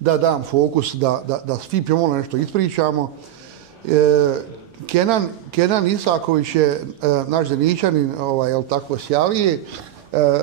da dam fokus, da svi pomalo nešto ispričamo. Kenan Isaković je naš Zeničanin, jel tako, Sjalije.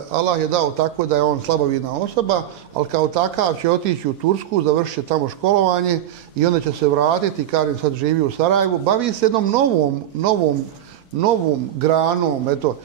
Allah je dao tako da je on slabovidna osoba, ali kao takav će otići u Tursku, završit će tamo školovanje i onda će se vratiti, kažem sad živi u Sarajevu, bavi se jednom novom granom. Eto,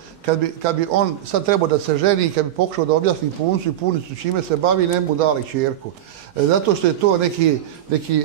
kad bi on sad trebao da se ženi, kad bi pokušao da objasni puncu i punicu čime se bavi, ne mu dali ćerku. Zato što je to neki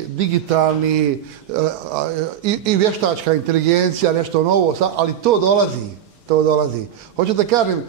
digitalni i vještačka inteligencija, nešto novo, ali to dolazi. Hoću da kažem,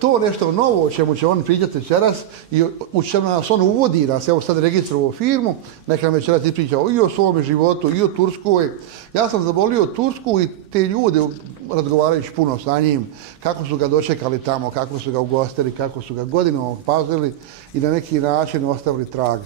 to nešto novo o čemu će on pričati večeras i u čemu nas on uvodi, nas evo sad registrovo firmu, neka nam večeras ispričao i o svome životu i o Turskoj. Ja sam zavolio Tursku i te ljude, razgovarajući puno sa njim, kako su ga dočekali tamo, kako su ga ugostili, kako su ga godinama pazili i na neki način ostavili trag.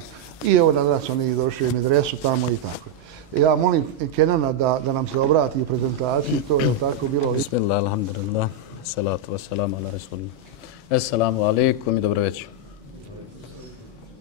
I evo danas oni došli u medresu tamo i tako. Ja molim Kenana da nam se obrati u prezentaciji, to je tako bilo. Bismillah, alhamdulillah, salatu wassalamu ala rasulillah. Assalamu alaikum i dobro večer.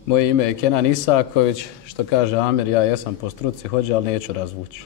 Moje ime je Kenan Isaković, što kaže Amir, ja jesam po struci hođa, ali neću razvući.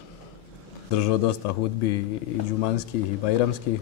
Držao dosta hudbi i džumanskih i bajramskih.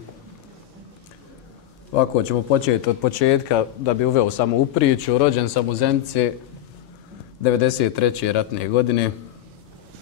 Ovako ćemo početi od početka da bi uveo samo u priču. Rođen sam u Zenici 93. ratne godine.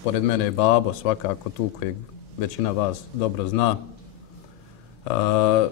Pored mene je babo, svakako tu kojeg većina vas dobro zna.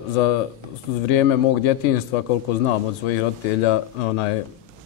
Za vrijeme mog djetinjstva, koliko znam od svojih roditelja,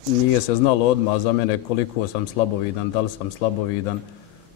nije se znalo odmah za mene koliko sam slabovidan, da li sam slabovidan,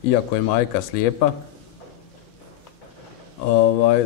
iako je majka slijepa.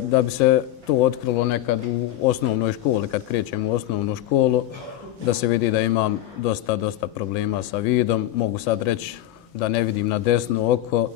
Da bi se to otkrilo nekad u osnovnoj školi, kad krećem u osnovnu školu, da se vidi da imam dosta problema sa vidom. Mogu sad reći da ne vidim na desno oko,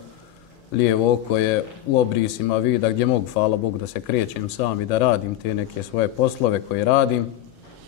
lijevo oko je u obrisima vida gdje mogu, hvala Bogu, da se krećem sam i da radim te neke svoje poslove koje radim.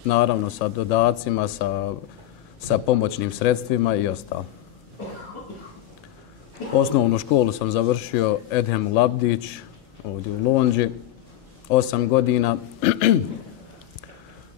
Naravno sa dodacima, sa pomoćnim sredstvima i ostalo. Osnovnu školu sam završio Edhem Labdić, ovdje u Londži, 8 godina.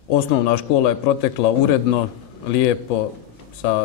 Osnovna škola je protekla uredno, lijepo,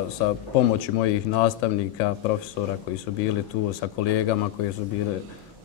sa pomoći mojih nastavnika, profesora koji su bili tu, sa kolegama koji su bili,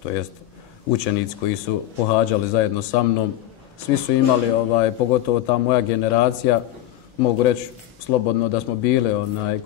to jest učenici koji su pohađali zajedno sa mnom. Svi su imali, pogotovo ta moja generacija, mogu reći slobodno da smo bili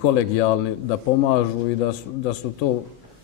kolegijalni, da pomažu i da su to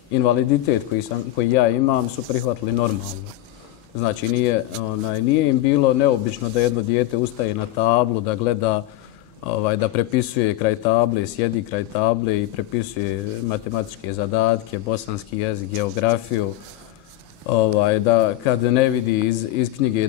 invaliditet koji ja imam su prihvatili normalno. Znači nije im bilo neobično da jedno dijete ustaje na tablu, da gleda, da prepisuje kraj table, sjedi kraj table i prepisuje matematičke zadatke, bosanski jezik, geografiju. Da kad ne vidi iz knjige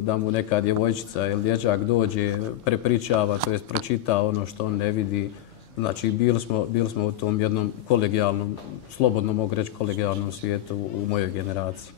da mu neka djevojčica ili dječak dođe, prepričava, to jest pročita ono što on ne vidi. Znači bili smo u tom jednom kolegijalnom, slobodno mogu reći kolegijalnom svijetu u mojoj generaciji.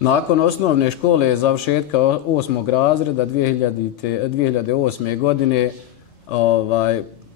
Nakon osnovne škole, završetka 8. razreda 2008. godine,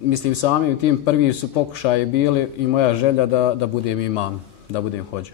mislim samim tim prvi su pokušaji bili i moja želja da budem imam, da budem hođa.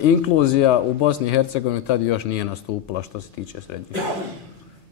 Inkluzija u Bosni i Hercegovini tad još nije nastupila što se tiče srednje.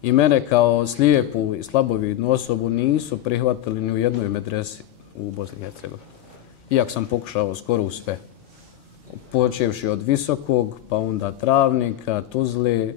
I mene kao slijepu i slabovidnu osobu nisu prihvatili ni u jednoj medresi u Bosni i Hercegovini. Iako sam pokušao skoro u sve. Počevši od Visokog, pa onda Travnika, Tuzle,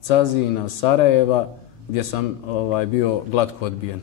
Cazina, Sarajeva, gdje sam bio glatko odbijen.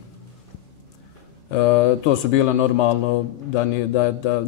To su bile normalno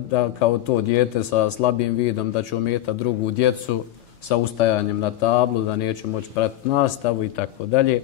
da kao to dijete sa slabim vidom da ću ometati drugu djecu sa ustajanjem na tablu, da neću moći pratiti nastavu i tako dalje.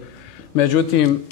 Međutim,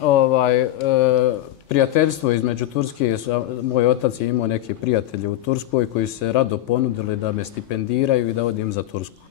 prijateljstvo između Turske, moj otac je imao neke prijatelje u Turskoj koji su se rado ponudili da me stipendiraju i da odim za Tursku.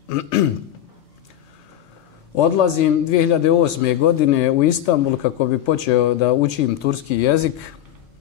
Odlazim 2008. godine u Istanbul kako bi počeo da učim turski jezik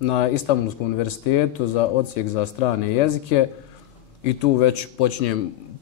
na Istanbulskom univerzitetu za odsjek za strane jezike i tu već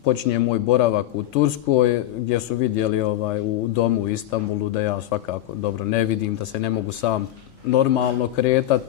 počinje moj boravak u Turskoj gdje su vidjeli u domu u Istanbulu da ja svakako dobro ne vidim, da se ne mogu sam normalno kretati,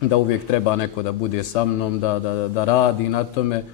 da uvijek treba neko da bude sa mnom, da radi na tome.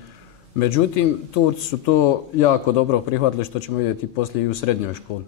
Međutim, Turci su to jako dobro prihvatili što ćemo vidjeti poslije i u srednjoj školi.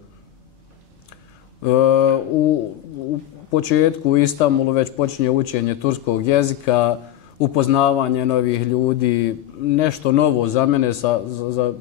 U početku u Istanbulu već počinje učenje turskog jezika, upoznavanje novih ljudi, nešto novo za mene,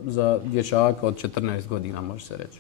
za dječaka od 14 godina, može se reći.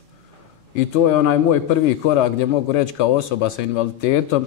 I to je onaj moj prvi korak gdje mogu reći kao osoba sa invaliditetom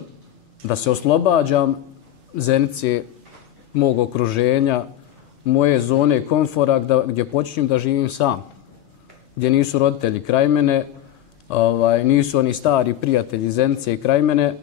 da se oslobađam zenice mog okruženja, moje zone komfora gdje počinjem da živim sam. Gdje nisu roditelji kraj mene, nisu oni stari prijatelji zenice i kraj mene,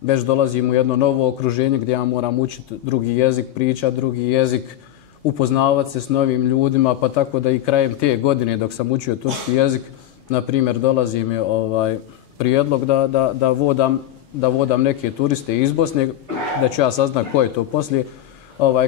već dolazim u jedno novo okruženje gdje ja moram učiti drugi jezik, pričati drugi jezik, upoznavati se s novim ljudima, pa tako da i krajem te godine dok sam učio turski jezik, na primjer, dolazi mi prijedlog da vodam neke turiste iz Bosne, da ću ja saznat ko je to poslije.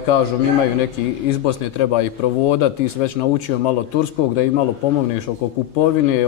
Kažu mi imaju neki iz Bosne, treba ih provodati, ti si već naučio malo turskog, da ih malo pomogneš oko kupovine,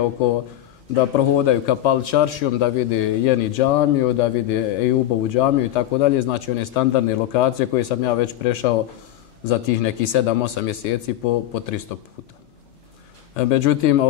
da prohodaju Kapal čaršijom, da vide Jeni džamiju, da vide Ejubovu džamiju i tako dalje. Znači one standardne lokacije koje sam ja već prešao za tih nekih 7-8 mjeseci po 300 puta. Međutim,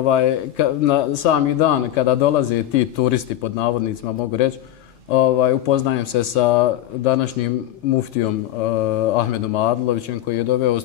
na sami dan kada dolaze ti turisti, pod navodnicima mogu reći, upoznajem se sa današnjim muftijom Ahmedom Adlovićem koji je doveo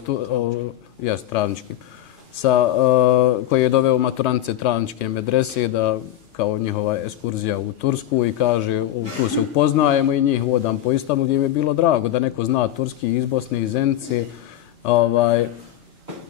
koji je doveo maturance Travničke medrese da kao njihova ekskurzija u Tursku i kaže tu se upoznajemo i njih vodam po Istanbulu gdje mi je bilo drago da neko zna turski iz Bosne i Zenice,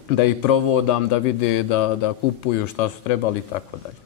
da ih provodam, da vide, da kupuju šta su trebali i tako dalje.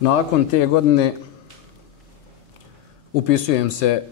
Nakon te godine upisujem se,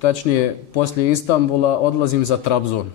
tačnije poslije Istanbula odlazim za Trabzon.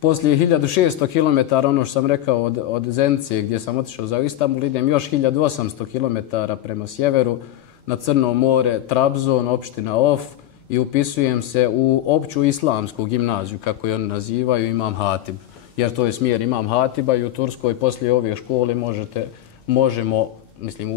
Poslije 1600 km, ono što sam rekao od Zenice gdje sam otišao za Istanbul, idem još 1800 km prema sjeveru na Crno more, Trabzon, opština Of i upisujem se u opću islamsku gimnaziju, kako je oni nazivaju, Imam Hatib. Jer to je smjer Imam Hatiba i u Turskoj poslije ove škole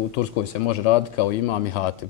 u Turskoj se može raditi kao Imam i Hatib.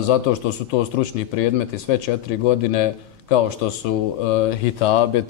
Zato što su to stručni predmeti sve 4 godine, kao što su hitabet,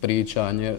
pričanje,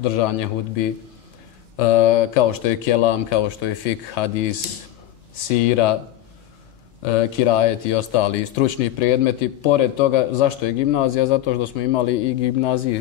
držanje hudbi, kao što je kelam, kao što je fik, hadis, sira, kirajet i ostali stručni predmeti. Pored toga, zašto je gimnazija? Zato što smo imali i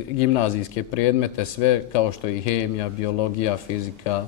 gimnazijske predmete, sve kao što je hemija, biologija, fizika,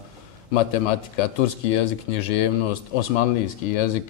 matematika, turski jezik, književnost, osmanlijski jezik,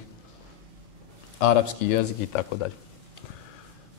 arapski jezik i tako dalje.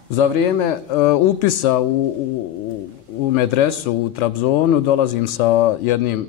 Za vrijeme upisa u medresu u Trabzonu dolazim sa jednim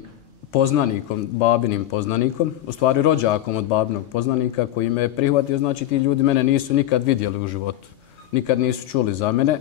poznanikom, babinim poznanikom, u stvari rođakom od babinog poznanika koji me je prihvatio. Znači ti ljudi mene nisu nikad vidjeli u životu, nikad nisu čuli za mene,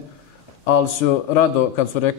ali su rado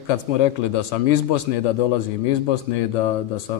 kad smo rekli da sam iz Bosne, da dolazim iz Bosne,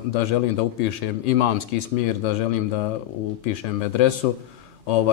da želim da upišem imamski smjer, da želim da upišem medresu,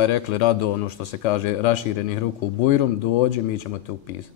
rekli rado, ono što se kaže, raširenih ruku u bujrum, dođi, mi ćemo te upisati.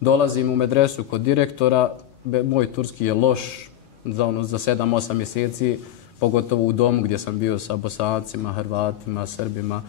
Dolazim u medresu kod direktora, moj turski je loš za 7-8 mjeseci, pogotovo u domu gdje sam bio sa Bosancima, Hrvatima, Srbima,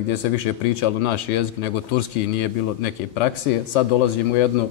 gdje se više pričalo naš jezik nego turski i nije bilo neke praksije. Sad dolazim u jednu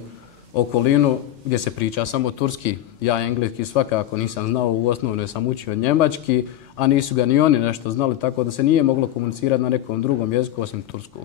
okolinu gdje se priča samo turski. Ja engleski svakako nisam znao, u osnovnoj sam učio njemački, a nisu ga ni oni nešto znali, tako da se nije moglo komunicirati na nekom drugom jeziku osim turskog.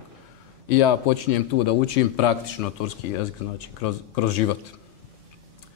I ja počinjem tu da učim praktično turski jezik, znači kroz život.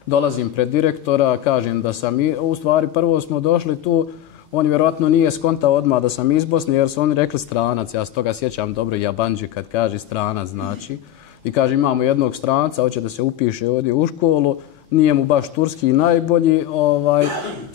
Dolazim pred direktora, kažem da sam, u stvari prvo smo došli tu, on vjerojatno nije skontao odmah da sam iz Bosne jer su oni rekli stranac, ja se toga sjećam dobro, jabanđi kad kaže stranac znači. I kaže imamo jednog stranca, hoće da se upiše ovdje u školu, nije mu baš turski najbolji,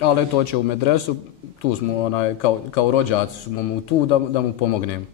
ali to će u medresu, tu smo kao rođaci smo mu tu da mu pomognemo.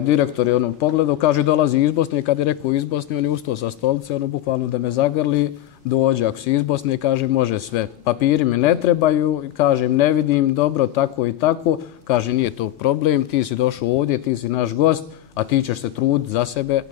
Direktor je pogledao, kaže dolazi iz Bosne i kad je rekao iz Bosne, on je ustao sa stolice, bukvalno da me zagrli, dođe ako si iz Bosne, kaže može sve. Papiri mi ne trebaju, kažem ne vidim, dobro, tako i tako, kaže nije to problem, ti si došao ovdje, ti si naš gost, a ti ćeš se truditi za sebe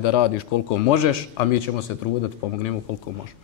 da radiš koliko možeš, a mi ćemo se truditi, pomognemo koliko možemo.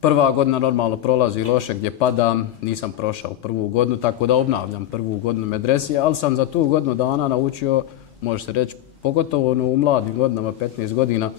Prva godina normalno prolazi loše gdje padam, nisam prošao prvu godinu, tako da obnavljam prvu godinu medresije, ali sam za tu godinu dana naučio, može se reći, pogotovo u mladim godinama, 15 godina,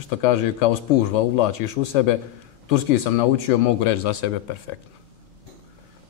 što kaže kao spužva uvlačiš u sebe, turski sam naučio, mogu reći za sebe perfektno.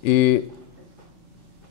I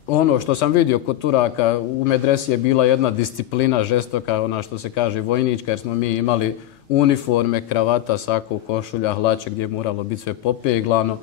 ono što sam vidio kod Turaka, u medresi je bila jedna disciplina žestoka, ona što se kaže vojnička, jer smo mi imali uniforme, kravata, sako, košulja, hlače gdje je moralo biti sve popeglano,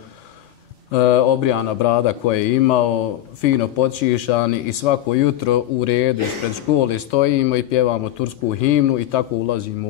obrijana brada koje je imao, fino počišani i svako jutro u redu ispred škole stojimo i pjevamo tursku himnu i tako ulazimo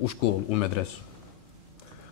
u školu, u medresu.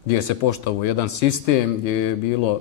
Gdje se poštovao jedan sistem, gdje je bilo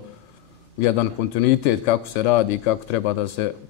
jedan kontinuitet kako se radi i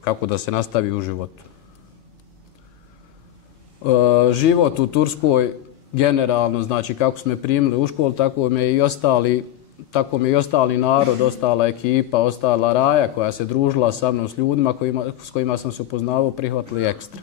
kako da se nastavi u životu. Život u Turskoj generalno, znači kako smo me primili u školu, tako me i ostali narod, ostala ekipa, ostala raja koja se družila sa mnom, s ljudima s kojima sam se upoznavao, prihvatili ekstra.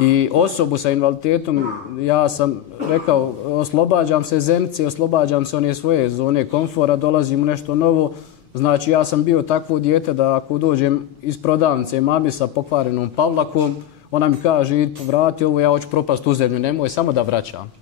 I osobu sa invaliditetom, ja sam rekao, oslobađam se zenice, oslobađam se one svoje zone komfora, dolazim u nešto novo. Znači, ja sam bio takvo dijete da ako dođem iz prodavnice mami sa pokvarenom pavlakom, ona mi kaže, vrati ovo, ja hoću propast u zemlju, nemoj, samo da vraćam.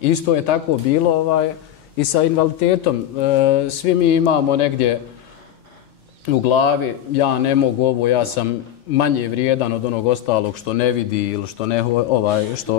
Isto je tako bilo i sa invaliditetom. Svi mi imamo negdje u glavi, ja ne mogu ovo, ja sam manje vrijedan od onog ostalog što ne vidi ili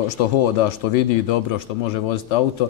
što hoda, što vidi dobro, što može voziti auto.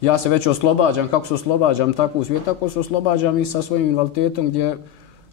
Ja se već oslobađam, kako se oslobađam tako u svijetu, tako se oslobađam i sa svojim invaliditetom gdje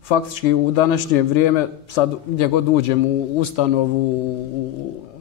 faktički u današnje vrijeme, sad gdje god uđem u ustanovu,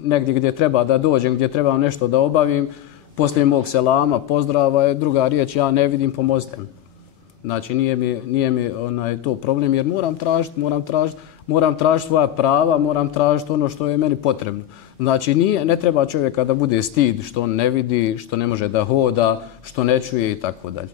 negdje gdje treba da dođem, gdje treba nešto da obavim, poslije mog selama, pozdrava je druga riječ, ja ne vidim, pomozite mi. Znači nije mi to problem jer moram tražiti svoja prava, moram tražiti ono što je meni potrebno. Znači ne treba čovjeka da bude stid što on ne vidi, što ne može da hoda, što ne čuje i tako dalje.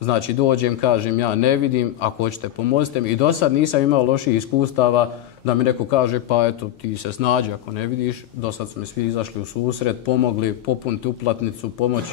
Znači dođem, kažem ja ne vidim, ako hoćete pomozite mi. I do sad nisam imao loših iskustava da mi neko kaže pa eto ti se snađi ako ne vidiš. Do sad su mi svi izašli u susret, pomogli popuniti uplatnicu, pomoć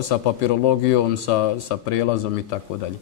sa papirologijom, sa prijelazom i tako dalje.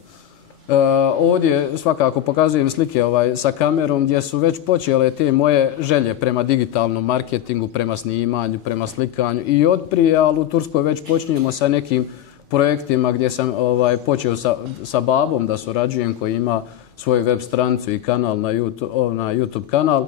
Ovdje svakako pokazujem slike sa kamerom gdje su već počele te moje želje prema digitalnom marketingu, prema snimanju, prema slikanju i otprije, ali u Turskoj već počinjemo sa nekim projektima gdje sam počeo sa babom da surađujem koji ima svoju web stranicu i kanal na YouTube kanal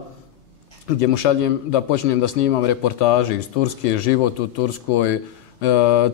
gdje mu šaljem da počnem da snimam reportaže iz Turske, život u Turskoj,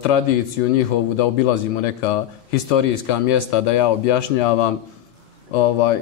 tradiciju njihovu, da obilazimo neka historijska mjesta, da ja objašnjavam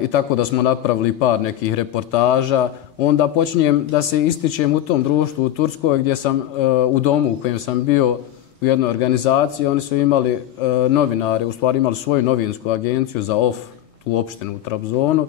i tako da smo napravili par nekih reportaža. Onda počinjem da se ističem u tom društvu u Turskoj gdje sam u domu u kojem sam bio u jednoj organizaciji. Oni su imali novinare, u stvari imali svoju novinsku agenciju za OF, tu opštinu u Trabzonu,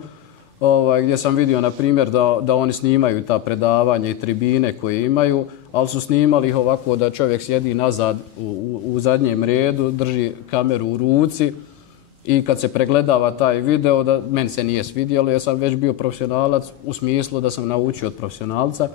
gdje sam vidio, na primjer, da oni snimaju ta predavanja i tribine koje imaju, ali su snimali ih ovako da čovjek sjedi nazad u zadnjem redu, drži kameru u ruci i kad se pregledava taj video, meni se nije svidjelo, ja sam već bio profesionalac u smislu da sam naučio od profesionalca,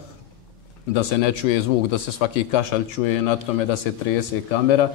da se ne čuje zvuk, da se svaki kašalj čuje na tome, da se trese kamera.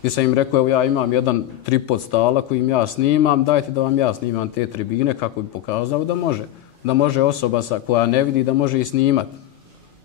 Gdje sam im rekao, evo ja imam jedan tripod stala kojim ja snimam, dajte da vam ja snimam te tribine kako bi pokazao da može. Da može osoba koja ne vidi da može i snimati.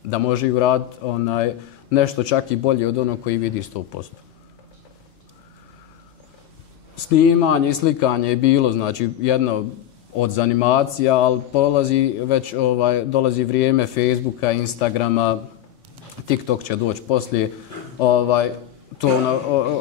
Da može i uraditi nešto čak i bolje od onog koji vidi 100%. Snimanje i slikanje je bilo, znači, jedno od zanimacija, ali dolazi vrijeme Facebooka, Instagrama, TikTok će doći poslije. To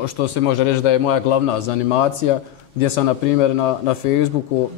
što se može reći da je moja glavna zanimacija, gdje sam, na primjer, na Facebooku,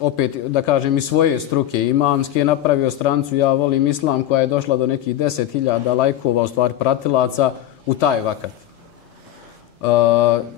opet, da kažem, iz svoje struke imamske, napravio stranicu Ja volim islam, koja je došla do nekih 10.000 lajkova, u stvari pratilaca, u taj vakat.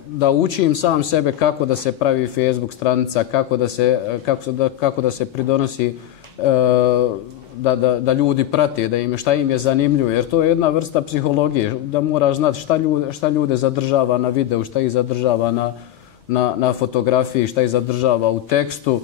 Da učim sam sebe kako da se pravi Facebook stranica, kako da se pridonosi, da ljudi prate, šta im je zanimljivo, jer to je jedna vrsta psihologije, da moraš znati šta ljude zadržava na videu, šta ih zadržava na fotografiji, šta ih zadržava u tekstu.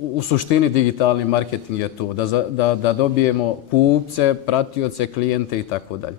U suštini digitalni marketing je to, da dobijemo kupce, pratioce, klijente i tako dalje.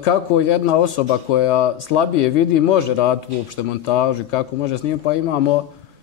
Kako jedna osoba koja slabije vidi može raditi uopšte montažu, kako može snimati, pa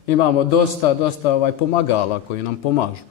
imamo dosta pomagala koji nam pomažu.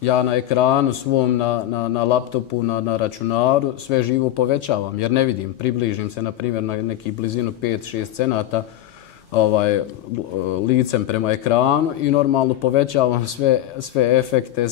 ja na ekranu svom, na laptopu, na računaru sve živo povećavam jer ne vidim. Približim se, na primjer, na neki blizinu 5-6 cenata licem prema ekranu i normalno povećavam sve efekte,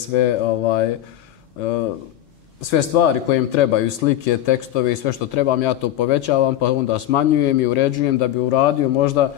sve stvari koje im trebaju, slike, tekstove i sve što trebam, ja to povećavam pa onda smanjujem i uređujem da bi uradio možda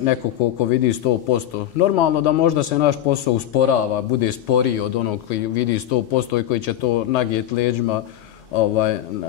neko ko vidi 100%. Normalno da možda se naš posao usporava, bude sporiji od onog koji vidi 100% i koji će to nagijeti leđima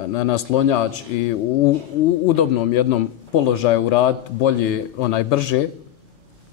na naslonjač i u udobnom jednom položaju uraditi bolje, brže,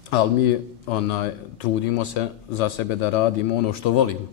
ali mi trudimo se za sebe da radimo ono što volimo.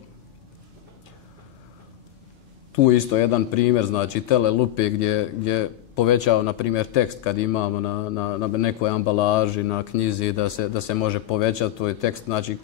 Tu isto jedan primjer, znači telelupe gdje povećao, na primjer, tekst kad imamo na nekoj ambalaži, na knjizi, da se može povećati. To je tekst znači,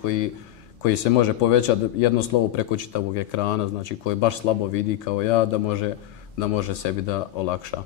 koji se može povećati jedno slovo preko čitavog ekrana, znači koji baš slabo vidi kao ja, da može sebi da olakša.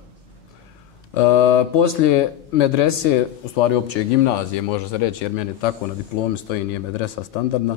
Poslije medrese, u stvari opće gimnazije, može se reći, jer meni tako na diplomi stoji, nije medresa standardna,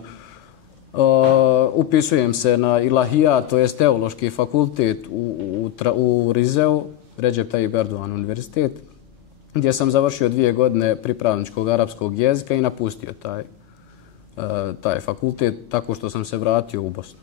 upisujem se na Ilahijat, to je teološki fakultet u Rizeu, Recep Tayyip Erdogan univerzitet, gdje sam završio 2 godine pripravničkog arapskog jezika i napustio taj fakultet tako što sam se vratio u Bosnu.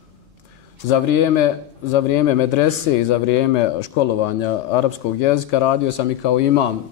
Za vrijeme medrese i za vrijeme školovanja arapskog jezika radio sam i kao imam,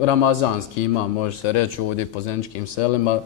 ramazanski imam, može se reći ovdje po zeničkim selima,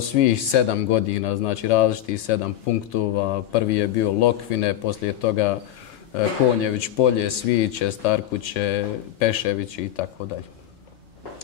svih 7 godina, znači različitih 7 punktova. Prvi je bio Lokvine, poslije toga Konjević polje, Sviće, Starkuće, Pešević i tako dalje.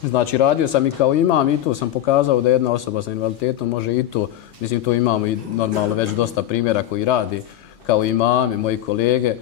Znači radio sam i kao imam i tu sam pokazao da jedna osoba sa invaliditetom može i to, mislim to imamo i normalno već dosta primjera koji radi kao imami, moji kolege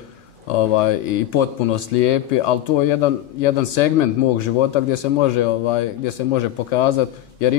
i potpuno slijepi, ali to je jedan segment mog života gdje se može pokazati, jer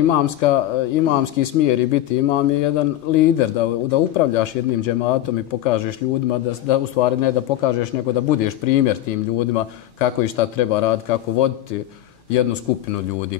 imamski smjer i biti imam je jedan lider, da upravljaš jednim džematom i pokažeš ljudima, da u stvari ne da pokažeš nego da budeš primjer tim ljudima kako i šta treba raditi, kako voditi jednu skupinu ljudi.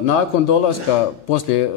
Nakon dolaska, poslije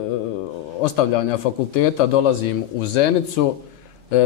ostavljanja fakulteta, dolazim u Zenicu,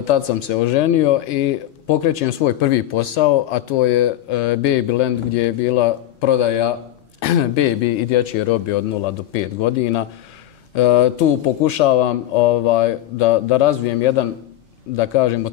tad sam se oženio i pokrećem svoj prvi posao, a to je Babyland, gdje je bila prodaja baby i dječje robe od 0 do 5 godina. Tu pokušavam da razvijem jedan, da kažemo,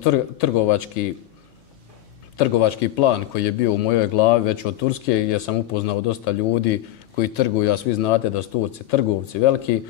trgovački plan koji je bio u mojoj glavi već od Turske, gdje sam upoznao dosta ljudi koji trguju, a svi znate da su Turci trgovci veliki.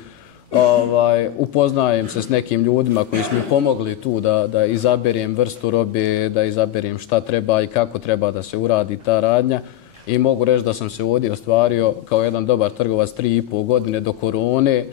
Upoznajem se s nekim ljudima koji su mi pomogli tu da izaberem vrstu robe, da izaberem šta treba i kako treba da se uradi ta radnja. I mogu reći da sam se ovdje ostvario kao jedan dobar trgovac 3,5 godine do korone.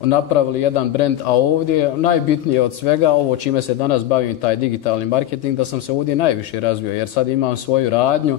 Napravili jedan brend, a ovdje najbitnije od svega, ovo čime se danas bavim, taj digitalni marketing, da sam se ovdje najviše razvio, jer sad imam svoju radnju,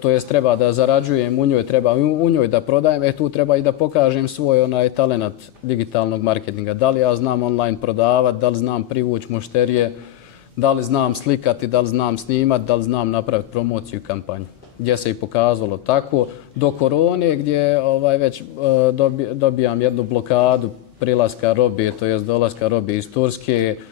to jest treba da zarađujem u njoj, treba u njoj da prodajem, tu treba i da pokažem svoj talenat digitalnog marketinga. Da li ja znam online prodavati, da li znam privući mušterije, da li znam slikati, da li znam snimati, da li znam napraviti promociju i kampanju. Gdje se i pokazalo tako, do korone gdje već dobijam jednu blokadu prilaska robe, to jest dolaska robe iz Turske,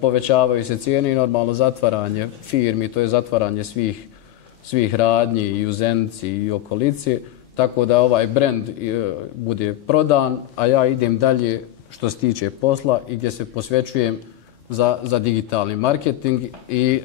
povećavaju se cijene i normalno zatvaranje firmi, to je zatvaranje svih radnji i u Zenici i okolici, tako da ovaj brend bude prodan, a ja idem dalje što se tiče posla i gdje se posvećujem za digitalni marketing i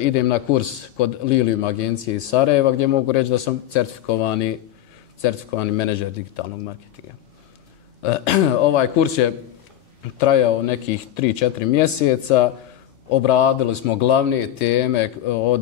idem na kurs kod Lilium agencije iz Sarajeva, gdje mogu reći da sam certifikovani menadžer digitalnog marketinga. Ovaj kurs je trajao nekih 3-4 mjeseca. Obradili smo glavne teme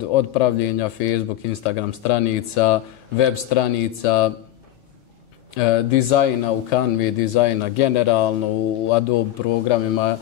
od pravljenja Facebook, Instagram stranica, web stranica, dizajna u Canvi, dizajna generalno u Adobe programima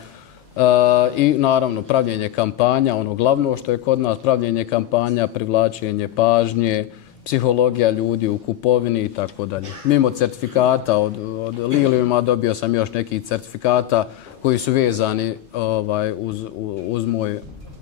i naravno pravljenje kampanja, ono glavno što je kod nas, pravljenje kampanja, privlačenje pažnje, psihologija ljudi u kupovini i tako dalje. Mimo certifikata od Liliuma dobio sam još nekih certifikata koji su vezani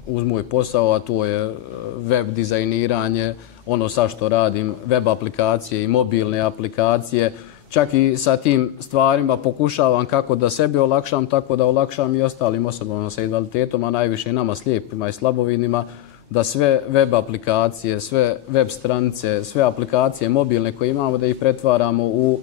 uz moj posao, a to je web dizajniranje, ono sa što radim, web aplikacije i mobilne aplikacije čak i sa tim stvarima pokušavam kako da sebi olakšam, tako da olakšam i ostalim osobama sa invaliditetom, a najviše nama slijepima i slabovidnima, da sve web aplikacije, sve web stranice, sve aplikacije mobilne koje imamo, da ih pretvaramo u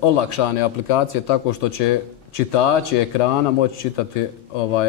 olakšane aplikacije tako što će čitači ekrana moći čitati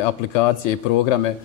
aplikacije i programe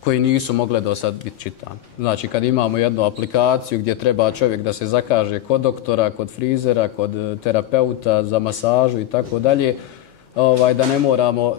koji nisu mogli do sad biti čitani. Znači, kad imamo jednu aplikaciju gdje treba čovjek da se zakaže kod doktora, kod frizera, kod terapeuta, za masažu i tako dalje,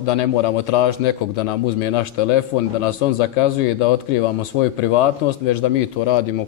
da ne moramo tražiti nekog da nam uzme naš telefon, da nas on zakazuje, da otkrivamo svoju privatnost, već da mi to radimo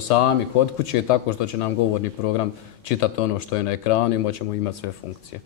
sami kod kuće tako što će nam govorni program čitati ono što je na ekranu i moćemo imati sve funkcije.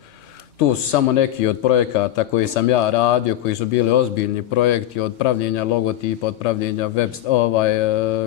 Tu su samo neki od projekata koji sam ja radio, koji su bili ozbiljni projekti, od pravljenja logotipa, od pravljenja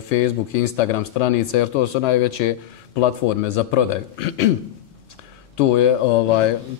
Facebook, Instagram stranice, jer to su najveće platforme za prodaju.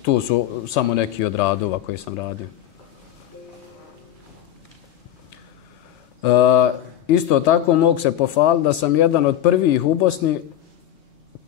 Tu su samo neki od radova koji sam radio. Isto tako mogu se pohvaliti da sam jedan od prvih u Bosni,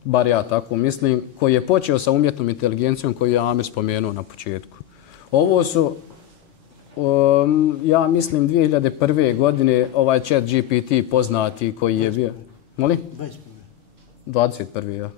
bar ja tako mislim, koji je počeo sa umjetnom inteligencijom koju je Amir spomenuo na početku. Ovo su, ja mislim, 2001. godine ovaj chat GPT poznati koji je bio... Molim? 21. ja.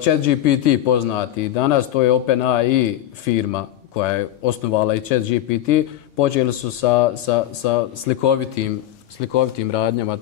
Chat GPT poznati. Danas to je OpenAI firma koja je osnovala i chat GPT. Počeli su sa slikovitim radnjama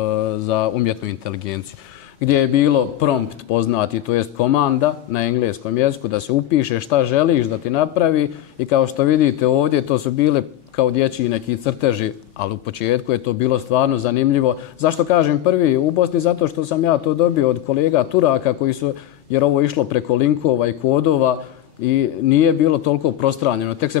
za umjetnu inteligenciju, gdje je bilo prompt poznati, to jest komanda na engleskom jeziku, da se upiše šta želiš da ti napravi i kao što vidite ovdje to su bile kao dječji neki crteži, ali u početku je to bilo stvarno zanimljivo. Zašto kažem prvi u Bosni? Zato što sam ja to dobio od kolega Turaka koji su, jer ovo je išlo preko linkova i kodova i nije bilo toliko prostranjeno. Tek se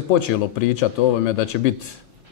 počelo pričati o ovome da će biti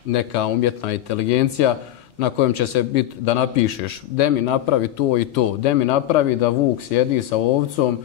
neka umjetna inteligencija na kojem će se biti da napišeš de mi napravi to i to, de mi napravi da vuk sjedi sa ovcom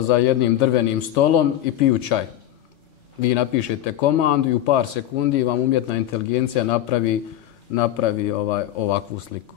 za jednim drvenim stolom i piju čaj. Vi napišete komandu i u par sekundi vam umjetna inteligencija napravi ovakvu sliku.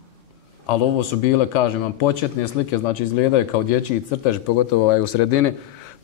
Ali ovo su bile, kažem vam, početne slike, znači izgledaju kao dječji crtež, pogotovo u sredini.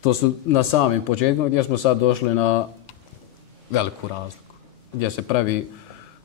To su na samim početku gdje smo sad došli na veliku razliku,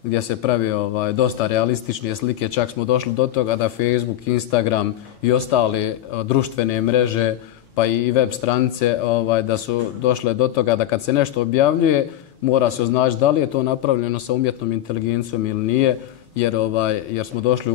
gdje se pravi dosta realistične slike. Čak smo došli do toga da Facebook, Instagram i ostale društvene mreže, pa i web stranice, da su došle do toga da kad se nešto objavljuje, mora se označiti da li je to napravljeno sa umjetnom inteligencijom ili nije, jer smo došli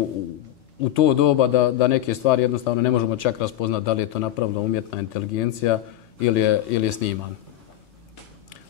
u to doba da neke stvari jednostavno ne možemo čak raspoznati da li je to napravila umjetna inteligencija ili je sniman.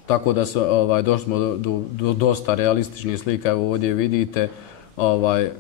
Tako da došli smo do dosta realističnih slika. Evo ovdje vidite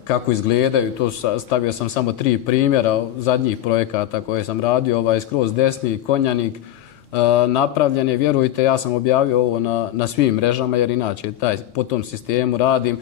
kako izgledaju. To stavio sam samo 3 primjera zadnjih projekata koje sam radio. Skroz desni konjanik napravljen je, vjerujte, ja sam objavio ovo na svim mrežama jer inače po tom sistemu radim.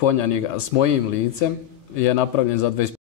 Konjanik s mojim licem je napravljen za 25.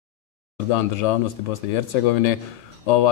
dan državnosti Bosne i Hercegovine.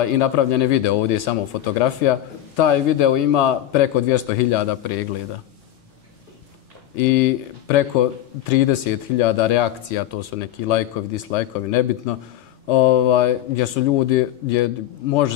I napravljen je video, ovdje je samo fotografija. Taj video ima preko 200.000 pregleda i preko 30.000 reakcija, to su neki lajkovi, dislajkovi, nebitno, gdje su ljudi,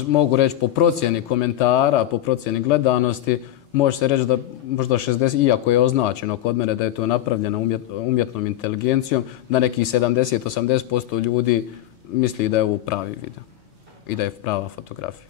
mogu reći po procjeni komentara, po procjeni gledanosti, može se reći da možda 60, iako je označeno kod mene da je to napravljeno umjetnom inteligencijom, da nekih 70-80% ljudi misli da je ovo pravi video i da je prava fotografija.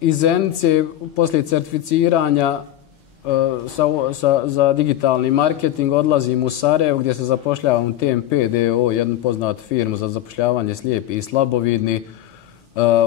Iz Zenice, poslije certificiranja za digitalni marketing, odlazim u Sarajevo gdje se zapošljavam u TMP DO, jednu poznatu firmu za zapošljavanje slijepih i slabovidnih,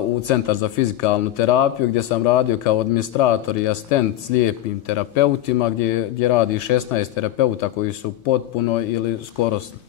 u Centar za fizikalnu terapiju gdje sam radio kao administrator i asistent slijepim terapeutima gdje radi 16 terapeuta koji su potpuno ili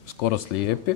skoro slijepi.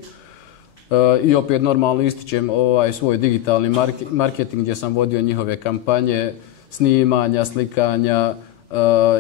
I opet normalno ističem svoj digitalni marketing gdje sam vodio njihove kampanje, snimanja, slikanja,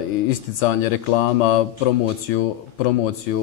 isticanje reklama, promociju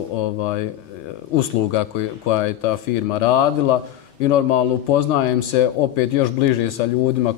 usluga koja je ta firma radila. I normalno upoznajem se opet još bliže sa ljudima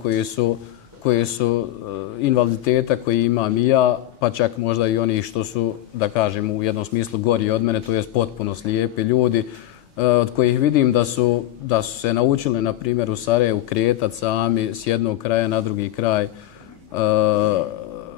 koji su invaliditeta koji imam i ja, pa čak možda i oni što su, da kažem, u jednom smislu gori od mene, to jest potpuno slijepi ljudi. od kojih vidim da su se naučili, na primjer, u Sarajevu kretati sami s jednog kraja na drugi kraj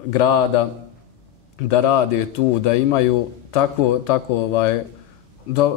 grada, da rade tu, da imaju tako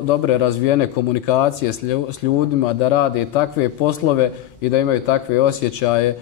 dobre razvijene komunikacije s ljudima, da rade takve poslove i da imaju takve osjećaje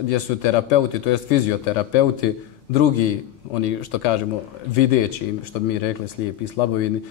gdje su terapeuti, to jest fizioterapeuti, drugi, oni što kažemo videći, što bi mi rekli slijepi i slabovidni,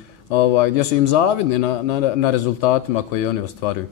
gdje su im zavidni na rezultatima koje oni ostvaruju.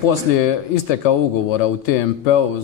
Poslije isteka ugovora u TMP-u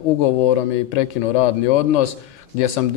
ugovorom je prekinuo radni odnos gdje sam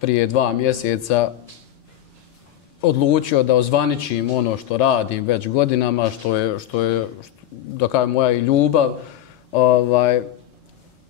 prije 2 mjeseca odlučio da ozvaničim ono što radim već godinama, što je da kažem moja i ljubav,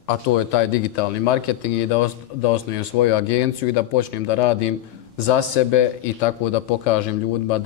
a to je taj digitalni marketing i da osnujem svoju agenciju i da počnem da radim za sebe i tako da pokažem ljudima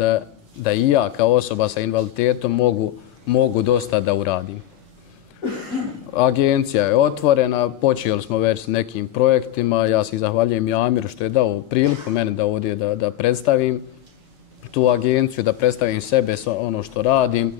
da i ja kao osoba sa invaliditetom mogu dosta da uradim. Agencija je otvorena, počeli smo već s nekim projektima, ja se zahvaljujem Jamiru što je dao priliku mene da ovdje da predstavim tu agenciju, da predstavim sebe, ono što radim.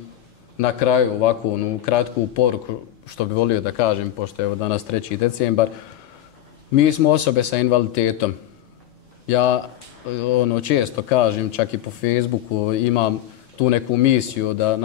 Na kraju ovakvu kratku poruku što bi volio da kažem, pošto je danas 3. decembar, mi smo osobe sa invaliditetom. Ja često kažem, čak i po Facebooku, imam tu neku misiju da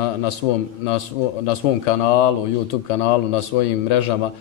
na svom kanalu, YouTube kanalu, na svojim mrežama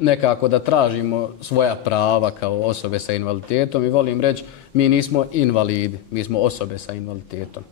nekako da tražimo svoja prava kao osobe sa invaliditetom i volim reći, mi nismo invalidi, mi smo osobe sa invaliditetom.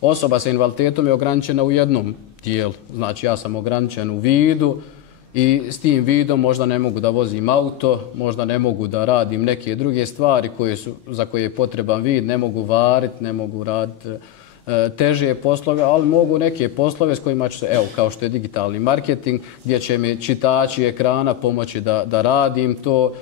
Osoba sa invaliditetom je ograničena u jednom dijelu, znači ja sam ograničen u vidu i s tim vidom možda ne mogu da vozim auto, možda ne mogu da radim neke druge stvari za koje je potreban vid, ne mogu variti, ne mogu raditi teže poslove, ali mogu neke poslove s kojima ću se, evo, kao što je digitalni marketing, gdje će mi čitači ekrana pomoći da radim to,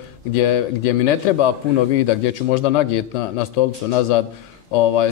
gdje mi ne treba puno vida, gdje ću možda nagijeti na stolicu nazad,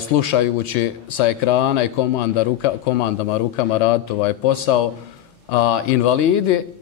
slušajući sa ekrana i komandama rukama raditi ovaj posao. A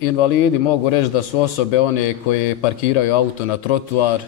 invalidi mogu reći da su osobe one koje parkiraju auto na trotuar,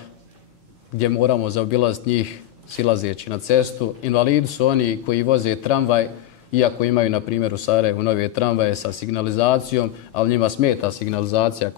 gdje moramo zaobilaziti njih silazeći na cestu. Invalidi su oni koji voze tramvaj, iako imaju, na primjer, u Sarajevu nove tramvaje sa signalizacijom, ali njima smeta signalizacija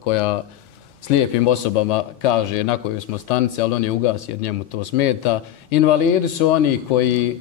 koja slijepim osobama kaže na kojoj smo stanici, ali on je ugasi jer njemu to smeta. Invalidi su oni koji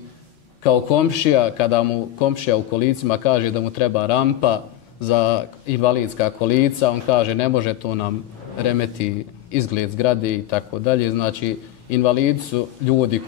kao komšija, kada mu komšija u kolicima kaže da mu treba rampa za invalidska kolica, on kaže ne može, to nam remeti izgled zgrade i tako dalje. Znači, invalidi su ljudi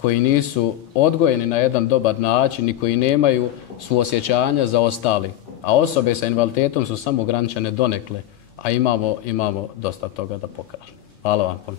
koji nisu odgojeni na jedan dobar način i koji nemaju suosjećanja za ostali. A osobe sa invaliditetom su samo ograničene donekle, a imamo dosta toga da pokažemo. Hvala vam.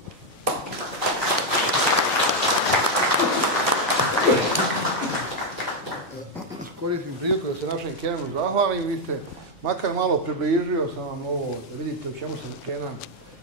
Koristim priliku da se našem Kenanu zahvalim. Vi ste makar malo približio sam vam ovo, da vidite u čemu se Kenan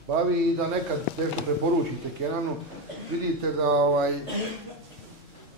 bavi i da nekad nešto preporučite Kenanu.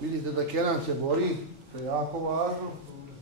Vidite da Kenan se bori, to je jako važno,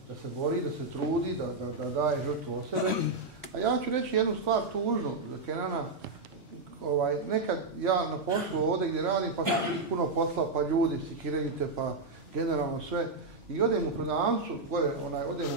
da se bori, da se trudi, da daje žrtvu o sebe. A ja ću reći jednu stvar tužnu za Kenana. Nekad ja na poslu ovdje gdje radim, pa sam puno posla, pa ljudi sikirajite, pa generalno sve. I odem u prodavnicu, gore, odem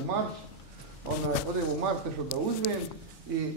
u Mars nešto da uzmem i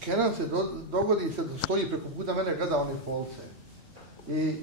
Kenan se dogodi se da stoji preko puta mene, gleda one police. I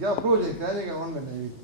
ja prođem kraj njega, on me ne vidi.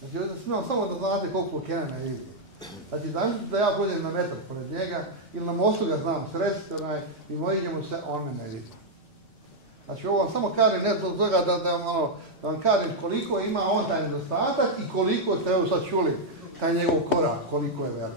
Znači, samo da znate koliko Kenan ne vidi. Znači, da ja prođem na metar pored njega ili na mostu ga znam sresti i mojiđem mu se, on me ne vidi. Znači, ovo vam samo kažem, ne zbog toga da vam kažem koliko ima on taj nedostatak i koliko ste evo sad čuli taj njegov korak, koliko je velik.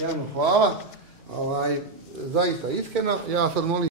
Jedno hvala, zaista iskreno. Ja sad molim